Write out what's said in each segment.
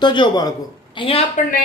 તો જો બાળકો અહીંયા આપણને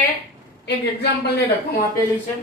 એક એક્ઝામ્પલની રકમ આપેલી છે.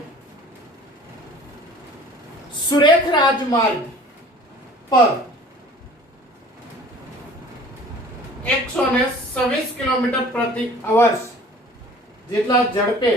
સુરેખ રાજમાર્ગ પર 126 કિલોમીટર પ્રતિ અવર જેટલા ઝડપે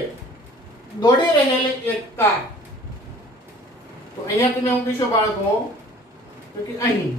દોડી રહેલી એક કાર. તો અહીંયા તમે શું કહેશો બાળકો? તો કે અહીં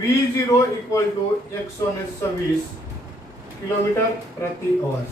v0 ઇક્વલ ટુ 126 કિલોમીટર પ્રતિ અવર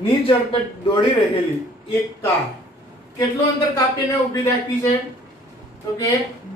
ની ઝડપે દોડી રહેલી એક કાર કેટલું અંતર કાપીને ઊભી રાખી છે? તો કે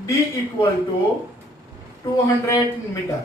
d ઇક્વલ ટુ 200 મીટર.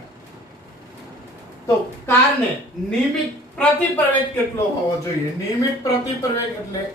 તો કારને નિયમિત પ્રતિ પ્રવેગ કેટલો હોવો જોઈએ? નિયમિત પ્રતિ પ્રવેગ એટલે a.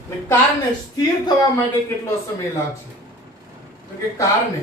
એટલે કારને સ્થિર થવા માટે કેટલો સમય લાગશે? તો કે કારને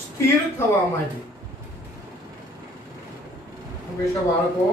સ્થિર થવા માટે હંમેશા બાળકો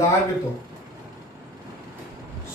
લાગતો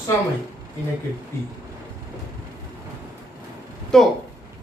સમય એને કે t. તો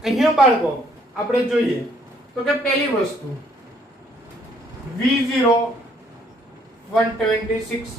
અહીંયા બાળકો આપણે જોઈએ તો કે પહેલી વસ્તુ v0 126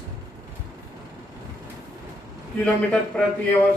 કિલોમીટર પ્રતિ અવર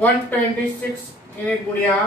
126 એને ગુણ્યા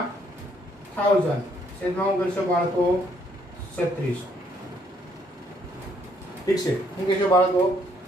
1000 છેદમાં હું કરશો બાળકો 36. ઠીક છે, હું કહેશો બાળકો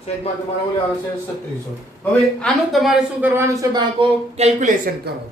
છેદમાં તમારે શું લેવાનું છે? 3600. હવે આનું તમારે શું કરવાનું છે બાળકો? કેલ્ક્યુલેશન કરો.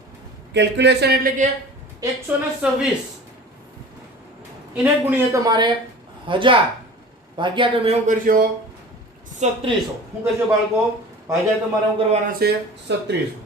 કેલ્ક્યુલેશન એટલે કે 126 એને ગુણ્યા તમારે 1000 ભાગ્યા તમે શું કરશો? 3600. શું કરશો બાળકો? ભાગ્યા તમારે શું કરવાના છે? 3600.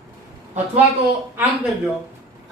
અથવા તો આમ કરજો,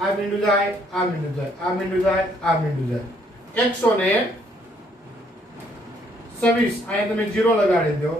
આ બિંદુ જાય, આ બિંદુ જાય, આ બિંદુ જાય, આ બિંદુ જાય. 126 અહીંયા તમે 0 લગાડી દો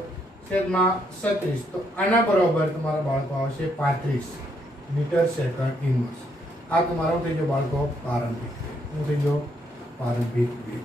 છેદમાં 36. તો આના બરોબર તમારા બાળકો આવશે 35 મીટર સેકન્ડ ઇન્વર્સ. આ તમારો થઈ ગયો બાળકો પ્રારંભિક વેગ. શું થઈ ગયો? પ્રારંભિક વેગ.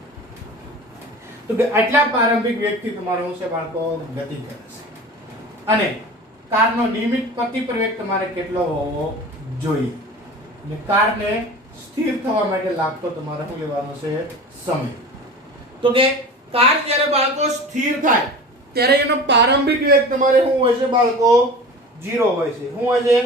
તો કે આટલા પ્રારંભિક વેગથી તમારો શું છે બાળકો? ગતિ કરે છે. અને કારનો નિયમિત પ્રતિ પ્રવેગ તમારે કેટલો હોવો જોઈએ? એટલે કારને સ્થિર થવા માટે લાગતો તમારે શું લેવાનો છે? સમય. તો કે કાર જ્યારે બાળકો સ્થિર થાય ત્યારે એનો પ્રારંભિક વેગ તમારે શું હોય છે બાળકો? 0 હોય છે. શું હોય છે?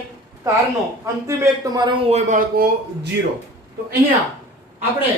કારનો અંતિમ વેગ તમારે શું હોય બાળકો? 0. તો અહીંયા આપણે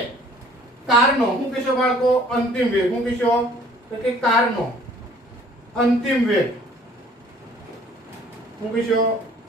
કારનો શું કહેશો બાળકો? અંતિમ વેગ. શું કહેશો? તો કે કારનો અંતિમ વેગ. શું કહેશો?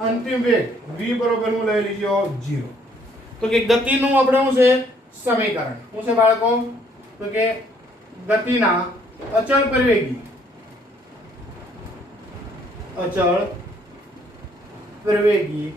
અંતિમ વેગ v બરોબર હું લઈ લીધો 0. તો કે ગતિનું આપણે શું છે? સમીકરણ શું છે બાળકો? તો કે ગતિના અચળ પરિવેગી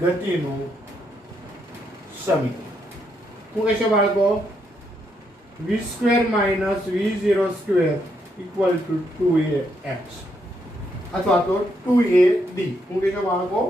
ગતિનું સમીકરણ શું કહેશો બાળકો? v² - v0² equal to 2ax અથવા તો 2ad. શું કહેશો બાળકો?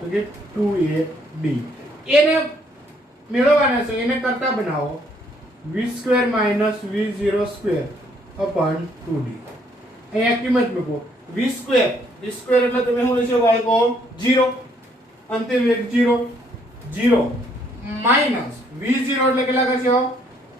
તો કે 2ad. એને મેળવવાના છે, એને કરતા બનાવો v² - v0² upon 2d. અહીંયા કિંમત મૂકો. v² એટલે તમે શું લેશો બાળકો? 0. અંતિમ વેગ 0 0 માઈનસ v0 એટલે કેટલા કરશો?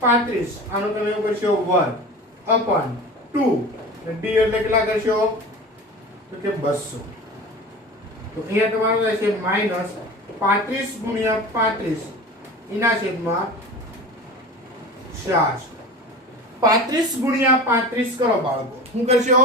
35. આનો તમે શું કરશો? વર્ગ upon 2 d એટલે કેટલા કરશો? તો કે 200. તો અહીંયા તમારું રહેશે માઈનસ 35 ગુણ્યા 35 એના છેદમાં 4. 35 ગુણ્યા 35 કરો બાળકો. શું કરશો?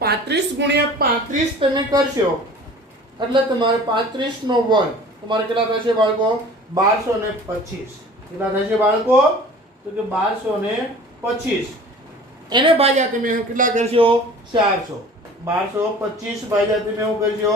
35 ગુણ્યા 35 તમે કરશો એટલે તમારે 35 નો વર્ગ તમારે કેટલા થશે બાળકો? 1225. કેટલા થશે બાળકો? તો કે 1225. એને ભાગ્યા તમે કેટલા કરશો? 400. 1225 ભાગ્યા તમે શું કરશો?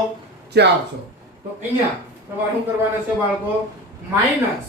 400. તો અહીંયા તમારે શું કરવાના છે બાળકો? માઈનસ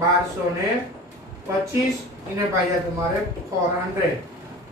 1225 એને ભાગ્યા તમારે 400.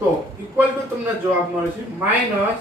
તો ઇક્વલ ટુ તમને જવાબ મળે છે માઈનસ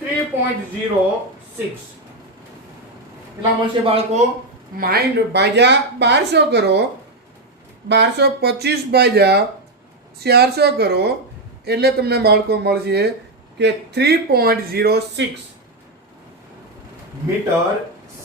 3.06. કેટલા મળશે બાળકો? ભાગ્યા 1200 કરો, 1225 ભાગ્યા 400 કરો એટલે તમને બાળકો મળશે કે 3.06 મીટર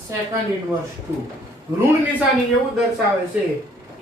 સેકન્ડ ઇન્વર્સ 2. ઋણ નિશાની એવું દર્શાવે છે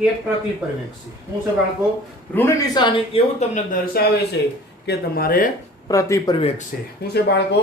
કે પ્રતિપ્રવેગ છે. શું છે બાળકો? ઋણ નિશાની એવું તમને દર્શાવે છે કે તમારે પ્રતિપ્રવેગ છે. શું છે બાળકો?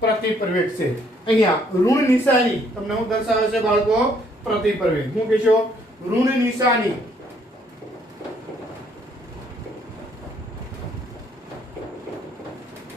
પ્રતિપ્રવેગ છે. અહીંયા ઋણ નિશાની તમને શું દર્શાવે છે બાળકો? પ્રતિપ્રવેગ. શું કહેશો? ઋણ નિશાની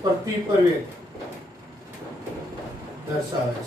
પ્રતિપ્રવેગ દર્શાવે છે.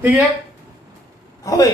ઠીક છે. હવે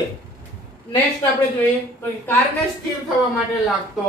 નેક્સ્ટ આપણે જોઈએ તો કારને સ્થિર થવા માટે લાગતો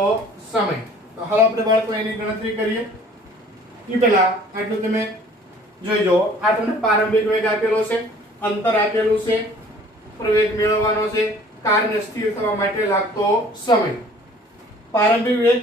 સમય. તો હાલ આપણે બાળકો એની ગણતરી કરીએ. એ પહેલા આટલું તમે જોઈજો. આ તમને પ્રારંભિક વેગ આપેલો છે, અંતર આપેલું છે, પ્રવેગ મેળવવાનો છે, કારને સ્થિર થવા માટે લાગતો સમય. પ્રારંભિક વેગ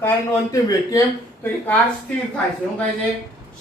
કારનો અંતિમ વેગ. કેમ? તો કે કાર સ્થિર થાય છે. શું થાય છે?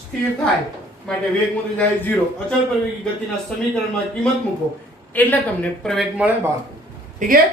સ્થિર થાય માટે વેગ મૂકી જાય 0. અચળ પ્રવેગી ગતિના સમીકરણમાં કિંમત મૂકો એટલે તમને પ્રવેગ મળે બાળકો. ઠીક છે.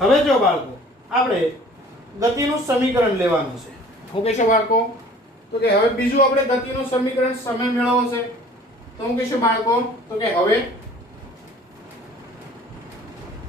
હવે જો બાળકો આપણે ગતિનું સમીકરણ લેવાનું છે. શું કહેશો બાળકો? તો કે હવે બીજું આપણે ગતિનું સમીકરણ સમય મેળવવો છે. તો શું કહેશો બાળકો? તો કે હવે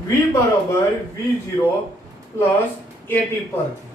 v બરાબર v0 પ્લસ at પરથી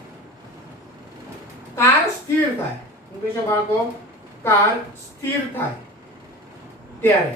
કાર સ્થિર થાય. શું કહેશો બાળકો? કાર સ્થિર થાય ત્યારે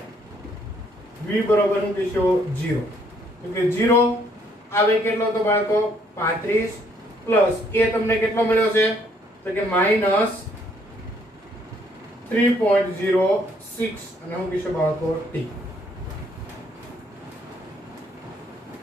v બરાબર શું કહેશો? 0. તો કે 0 આવે કેટલો તો બાળકો? 35 પ્લસ એ તમને કેટલો મળ્યો છે? તો કે માઈનસ 3.06 અને શું કહેશો બાળકો? t.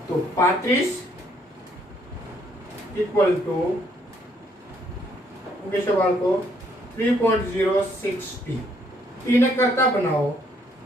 તો 35 ઇક્વલ ટુ શું કહેશો બાળકો? 3.06 t. t ને કરતા બનાવો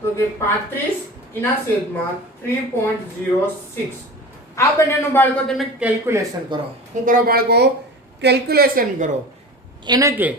તો કે 35 એના છેદમાં 3.06. આ બંનેનું બાળકો તમે કેલ્ક્યુલેશન કરો. શું કરો બાળકો? કેલ્ક્યુલેશન કરો. એને કે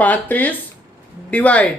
35 ડિવાઇડ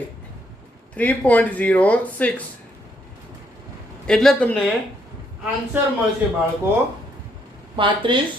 3.06 એટલે તમને આન્સર મળશે બાળકો 35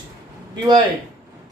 ડિવાઇડ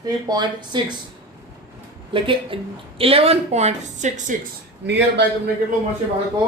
3.6 એટલે કે 11.66. નિયર બાય તમને કેટલું મળશે બાળકો?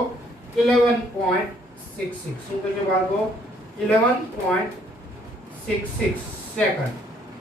11.66. શું કહેશો બાળકો? 11.66 સેકન્ડ.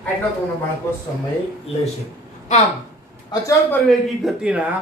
આટલો તમને બાળકો સમય લેશે. આમ અચળ પ્રવેગી ગતિના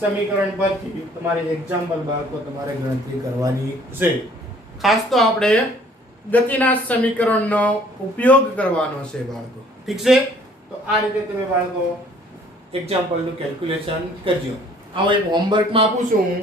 સમીકરણ પરથી તમારી એક્ઝામ્પલ બાળકો તમારે ગણતરી કરવાની છે. ખાસ તો આપણે ગતિના સમીકરણનો ઉપયોગ કરવાનો છે બાળકો. ઠીક છે. તો આ રીતે તમે બાળકો એક્ઝામ્પલનું કેલ્ક્યુલેશન કરજો. હવે એક હોમવર્કમાં આપું છું હું.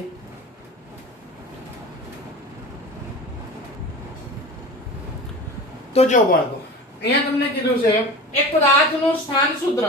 તો જો બાળકો અહીંયા તમને કીધું છે એક પદાર્થનું સ્થાન સૂત્ર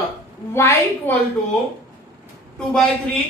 y = 2/3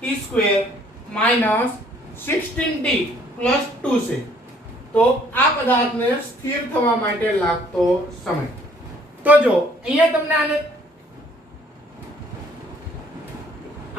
t² - 16t + 2 છે. તો આ પદાર્થને સ્થિર થવા માટે લાગતો સમય. તો જો અહીંયા તમને આને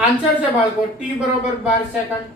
આન્સર છે બાળકો t બરાબર 12 સેકન્ડ.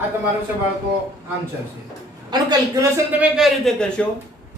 આ તમારો છે બાળકો આન્સર છે. આનું કેલ્ક્યુલેશન તમે કઈ રીતે કરશો?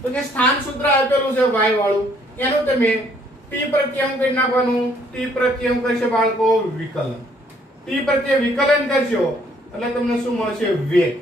તો કે સ્થાન સૂત્ર આપેલું છે y વાળું, એનું તમે t પ્રત્યય કરી નાખવાનું. t પ્રત્યય કરશે બાળકો વિકલન. t પ્રત્યય વિકલન કરશો એટલે તમને શું મળશે? વેગ.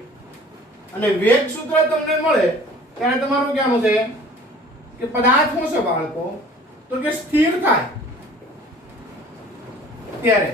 અને વેગ સૂત્ર તમને મળે ત્યારે તમારું કહેવાનું છે કે પદાર્થ શું છે બાળકો? તો કે સ્થિર થાય ત્યારે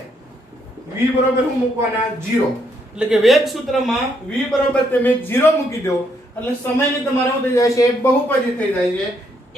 v બરાબર શું મૂકવાના? 0. એટલે કે વેગ સૂત્રમાં v બરાબર તમે 0 મૂકી દો એટલે સમયની તમારે શું થઈ જાય છે? બહુપદી થઈ જાય છે.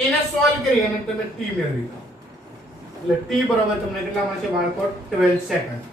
એને સોલ્વ કરી અને તમે t મેળવી લો. એટલે t બરાબર તમને કેટલા મળશે બાળકો? 12 સેકન્ડ.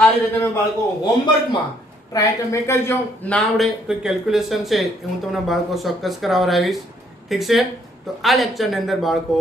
આ રીતે તમે બાળકો હોમવર્કમાં ટ્રાય તમે કરજો. ના આવડે તો કેલ્ક્યુલેશન છે એ હું તમને બાળકો ચોક્કસ કરાવડાવીશ. ઠીક છે. તો આ લેક્ચરની અંદર બાળકો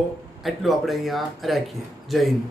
આટલું આપણે અહીંયા રાખીએ. જય હિન્દ.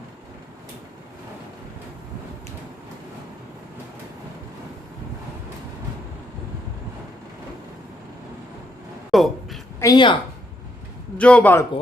તો અહીંયા જો બાળકો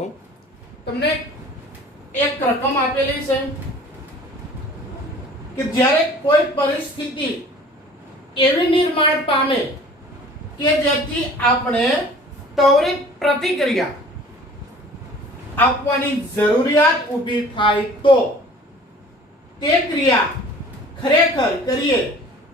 તમને એક રકમ આપેલી છે કે જ્યારે કોઈ પરિસ્થિતિ એવી નિર્માણ પામે કે જેથી આપણે ત્વરિત પ્રતિક્રિયા આપવાની જરૂરિયાત ઊભી થાય તો તે ક્રિયા ખરેખર કરીએ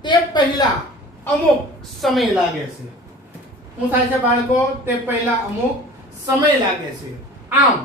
તે પહેલા અમુક સમય લાગે છે. શું થાય છે બાળકો? તે પહેલા અમુક સમય લાગે છે. આમ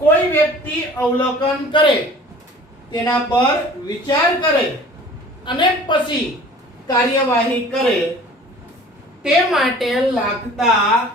કોઈ વ્યક્તિ અવલોકન કરે, તેના પર વિચાર કરે અને પછી કાર્યવાહી કરે, તે માટે લાગતા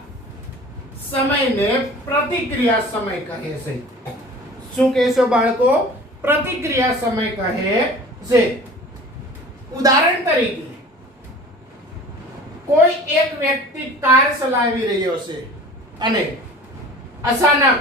સમયને પ્રતિક્રિયા સમય કહે છે. શું કહેશો બાળકો? પ્રતિક્રિયા સમય કહે છે. ઉદાહરણ તરીકે કોઈ એક વ્યક્તિ કાર ચલાવી રહ્યો છે અને અચાનક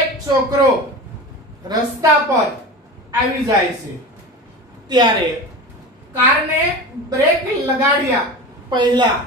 એક છોકરો રસ્તા પર આવી જાય છે, ત્યારે કારને બ્રેક લગાડ્યા પહેલા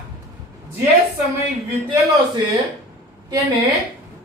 જે સમય વીતેલો છે તેને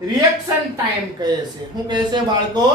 રિએક્શન ટાઈમ કહે છે. શું કહે છે બાળકો?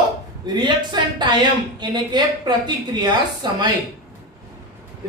રિએક્શન ટાઈમ એટલે કે પ્રતિક્રિયા સમય.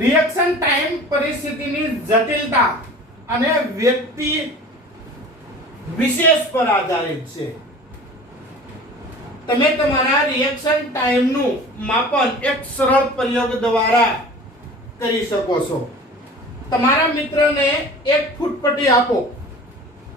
રિએક્શન ટાઈમ પરિસ્થિતિની જટિલતા અને વ્યક્તિ વિશેષ પર આધારિત છે. તમે તમારા રિએક્શન ટાઈમનું માપન એક સરળ પ્રયોગ દ્વારા કરી શકો છો. તમારા મિત્રને એક ફૂટપટ્ટી આપો.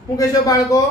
શું કહેશો બાળકો?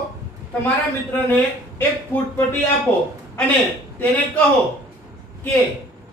તમારા મિત્રને એક ફૂટપટ્ટી આપો અને તેને કહો કે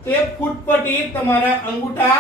તે ફૂટપટ્ટી તમારા અંગૂઠા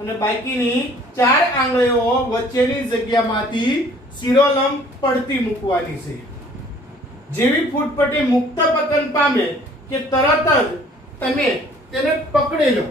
અને બાકીની 4 આંગળીઓ વચ્ચેની જગ્યામાંથી શિરોલંબ પડતી મૂકવાની છે. જેવી ફૂટપટ્ટી મુક્ત પતન પામે કે તરત જ તમે તેને પકડી લો.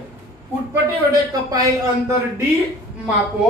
ફૂટપટ્ટી વડે કપાયેલ અંતર d માપો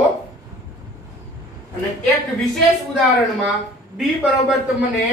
અને એક વિશેષ ઉદાહરણમાં d બરોબર તમને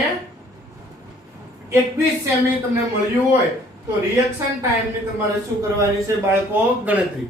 21 સેમી તમને મળ્યું હોય તો રિએક્શન ટાઈમની તમારે શું કરવાની છે બાળકો? ગણતરી.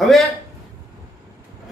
હવે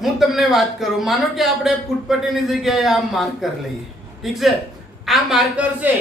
હું તમને વાત કરું. માનો કે આપણે ફૂટપટ્ટીની જગ્યાએ આ માર્કર લઈએ. ઠીક છે? આ માર્કર છે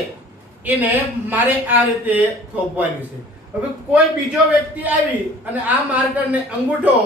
એને મારે આ રીતે થોપવાની છે. હવે કોઈ બીજો વ્યક્તિ આવી અને આ માર્કરને અંગૂઠો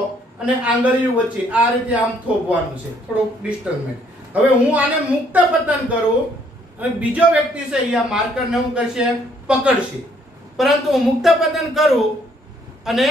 અને આંગળીઓ વચ્ચે આ રીતે આમ થોપવાનું છે, થોડુંક ડિસ્ટન્સમાં. હવે હું આને મુક્ત પતન કરું અને બીજો વ્યક્તિ છે એ આ માર્કરને શું કરશે? પકડશે. પરંતુ હું મુક્ત પતન કરું અને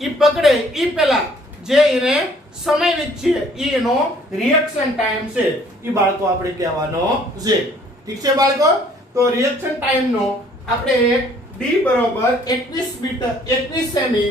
એ પકડે એ પહેલા જે એને સમય વિશે એનો રિએક્શન ટાઈમ છે એ બાળકો આપણે કહેવાનો છે. ઠીક છે બાળકો? તો રિએક્શન ટાઈમનો આપણે d બરોબર 21 સેમી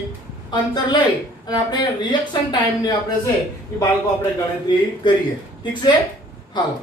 અંતર લઈ અને આપણે રિએક્શન ટાઈમની આપણે છે એ બાળકો આપણે ગણતરી કરીએ. ઠીક છે? હાલો.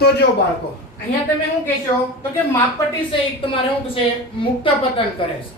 તો જો બાળકો અહીંયા તમે શું કહેશો? તો કે માપપટ્ટી છે એક તમારે શું છે? મુક્ત પતન કરે છે.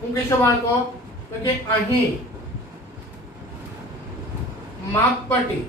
શું કહેશો બાળકો? તો કે અહીં માપપટ્ટી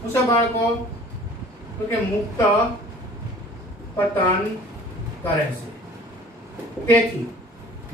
શું છે બાળકો? તો કે મુક્ત પતન કરે છે. તેથી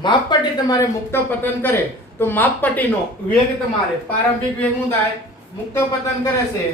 માપપટ્ટી તમારે મુક્ત પતન કરે તો માપપટ્ટીનો વેગ તમારે પ્રારંભિક વેગ શું થાય? મુક્ત પતન કરે છે.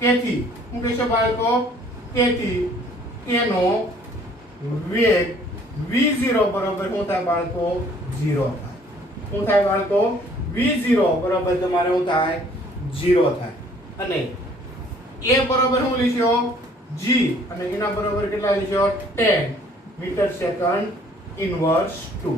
તેથી શું કહેશો બાળકો? તેથી તેનો વેગ v0 બરાબર શું થાય બાળકો? 0 થાય. શું થાય બાળકો? v0 બરાબર તમારે શું થાય? 0 થાય. અને a બરાબર શું લીધો? g અને એના બરાબર કેટલા લીધો? 10 મીટર સેકન્ડ ઇન્વર્સ 2.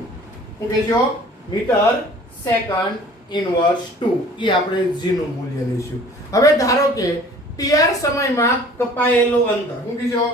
શું કહેશો? મીટર સેકન્ડ ઇન્વર્સ 2 એ આપણે g નું મૂલ્ય લઈશું. હવે ધારો કે tr સમયમાં કપાયેલું અંતર. શું કહેશો?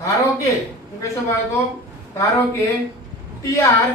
ધારો કે શું કહેશો બાળકો? ધારો કે tr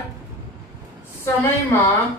સમયમાં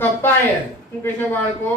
કપાયેલ શું કહેશો બાળકો?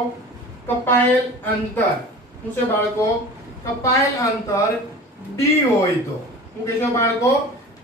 કપાયેલ અંતર શું છે બાળકો? કપાયેલ અંતર d હોય તો શું કહેશો બાળકો?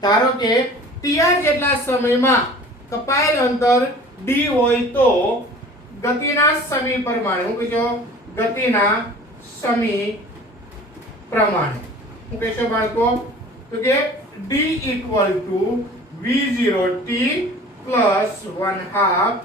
ધારો કે tr જેટલા સમયમાં કપાયેલ અંતર d હોય તો ગતિના સમી પ્રમાણે શું કહેશો? ગતિના સમી પ્રમાણે શું કહેશો બાળકો? તો કે d equal to v0t plus 1/2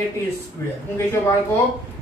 at square. શું કહેશો બાળકો?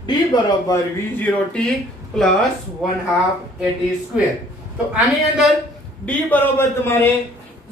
d બરાબર v0t plus 1/2 at square. તો આની અંદર d બરાબર તમારે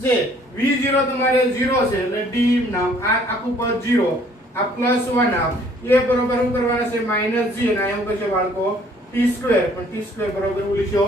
જે v0 તમારે 0 છે એટલે d નામ આ આખું પદ 0 આ પ્લસ 1/2 એ બરાબર શું કરવાના છે? માઈનસ g અને એમ કહેશો બાળકો t સ્ક્વેર. પણ t સ્ક્વેર બરાબર શું લેશો?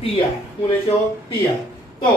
tr. શું લેશો? tr. તો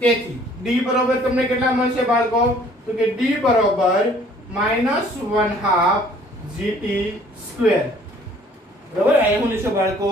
તેથી d બરોબર તમને કેટલા મળશે બાળકો? તો કે d બરોબર -1/2 gt સ્ક્વેર. બરાબર, આ હું લઈશું બાળકો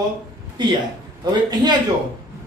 tr. હવે અહીંયા જો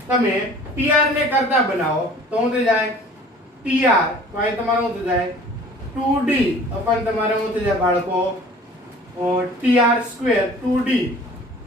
તમે tr ને કરતા બનાવો તો શું થઈ જાય? tr તો અહીં તમારું શું થઈ જાય? 2d અપન તમારે શું થઈ જાય બાળકો? tr સ્ક્વેર 2d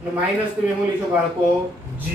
અને માઈનસ તમે શું લઈશો બાળકો? g.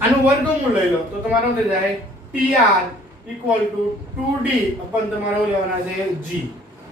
આનું વર્ગમૂળ લઈ લો તો તમારું શું થઈ જાય? tr ઇક્વલ ટુ 2d અપન તમારે શું લેવાના છે? g.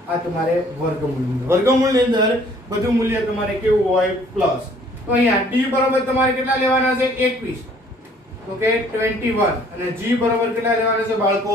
આ તમારે વર્ગમૂળની અંદર બધું મૂલ્ય તમારે કેવું હોય? પ્લસ. તો અહીંયા d બરોબર તમારે કેટલા લેવાના છે? 21. તો કે 21 અને g બરોબર કેટલા લેવાના છે બાળકો?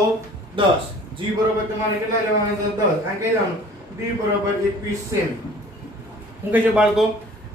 10. g બરોબર તમારે કેટલા લેવાના છે? 10. આ કહી દઉં d બરોબર 21 સેમી. શું કહેશો બાળકો?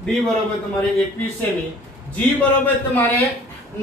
d બરોબર તમારે 21 સેમી. g બરોબર તમારે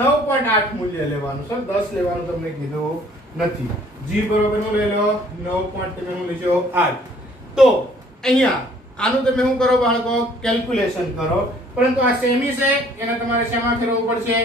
9.8 મૂલ્ય લેવાનું છે, 10 લેવાનું તમને કીધું નથી. g બરોબર શું લઈ લો? 9. તમે શું લેશો? 8. તો અહીંયા આનું તમે શું કરો બાળકો? કેલ્ક્યુલેશન કરો. પરંતુ આ સેમી છે એને તમારે શેમાં ફેરવવું પડશે?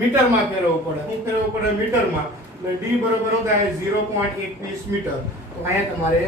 મીટરમાં ફેરવવું પડે. શું ફેરવવું પડે? મીટરમાં. એટલે d બરોબર શું થાય? 0.21 મીટર. તો અહીંયા તમારે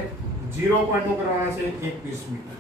0. શું કરવાના છે? 21 મીટર.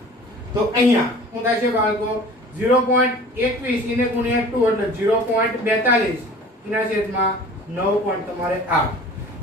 તો અહીંયા શું થાય છે બાળકો? 0.21 ઇને ગુણ્યા 2 એટલે 0.42 એના છેદમાં 9. તમારે 8.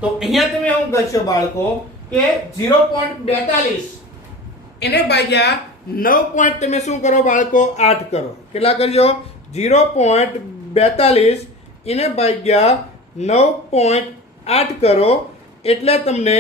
તો અહીંયા તમે શું કરશો બાળકો કે 0.42 એને ભાગ્યા 9. તમે શું કરો બાળકો? 8 કરો. કેટલા કરજો? 0.42 એને ભાગ્યા 9.8 કરો એટલે તમને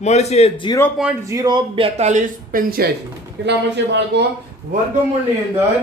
મળશે 0.04285. કેટલા મળશે બાળકો? વર્ગમૂળની અંદર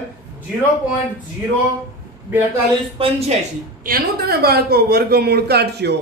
0.04285 એનું તમે બાળકો વર્ગમૂળ કાઢશો.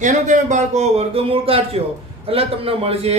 એનું તમે બાળકો વર્ગમૂળ કાઢશો એટલે તમને મળશે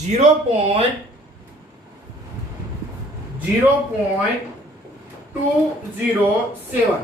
0.207.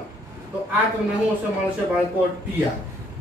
તો આ તમને શું મળશે બાળકો? tr.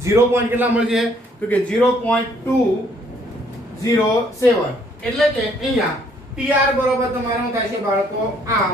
0. કેટલા મળશે? તો કે 0.207 એટલે કે અહીંયા tr બરોબર તમારે શું થાય છે બાળકો? આમ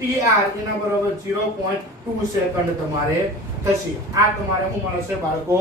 tr એના બરોબર 0.2 સેકન્ડ તમારે થશે. આ તમારે શું મળશે બાળકો?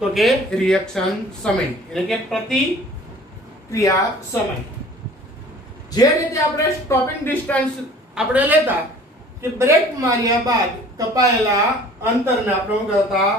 તો કે રિએક્શન સમય એટલે કે પ્રતિક્રિયા સમય. જે રીતે આપણે સ્ટોપિંગ ડિસ્ટન્સ આપણે લેતા કે બ્રેક માર્યા બાદ કપાયેલા અંતરને આપણે શું કહેતા?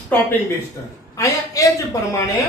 Stopping distance. અહીંયા એ જ પ્રમાણે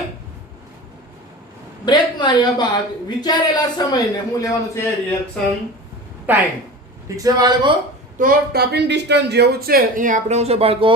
બ્રેક માર્યા બાદ વિચારેલા સમયને શું લેવાનું છે? Reaction time. ઠીક છે બાળકો? તો સ્ટોપિંગ ડિસ્ટન્સ જેવું છે અહીંયા આપણે શું છે બાળકો?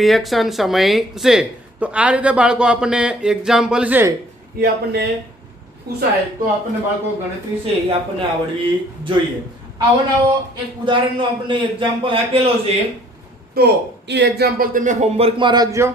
રિએક્શન સમય છે. તો આ રીતે બાળકો આપણને એક્ઝામ્પલ છે એ આપણને પૂછાય તો આપણને બાળકો ગણતરી છે એ આપણને આવડવી જોઈએ. આવો નવો એક ઉદાહરણનો આપણને એક્ઝામ્પલ આપેલો છે તો એ એક્ઝામ્પલ તમે હોમવર્કમાં રાખજો.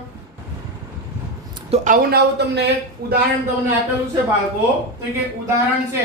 તો આવું નવું તમને એક ઉદાહરણ તમને આપેલું છે બાળકો. તો કે ઉદાહરણ છે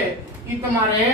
એ તમારે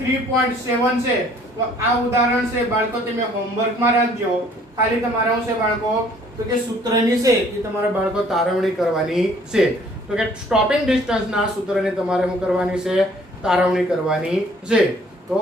3.7 છે. તો આ ઉદાહરણ છે બાળકો તમે હોમવર્કમાં રાખજો. ખાલી તમારે શું છે બાળકો? તો કે સૂત્રની છે એ તમારે બાળકો તારવણી કરવાની છે. તો કે સ્ટોપિંગ ડિસ્ટન્સના સૂત્રને તમારે શું કરવાની છે? તારવણી કરવાની છે. તો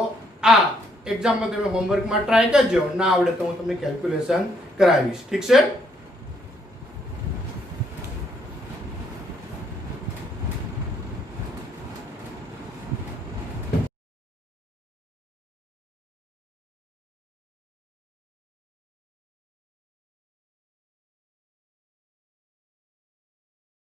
આ એક્ઝામ્પલ તમે હોમવર્કમાં ટ્રાય કરજો. ના આવડે તો હું તમને કેલ્ક્યુલેશન કરાવીશ. ઠીક છે?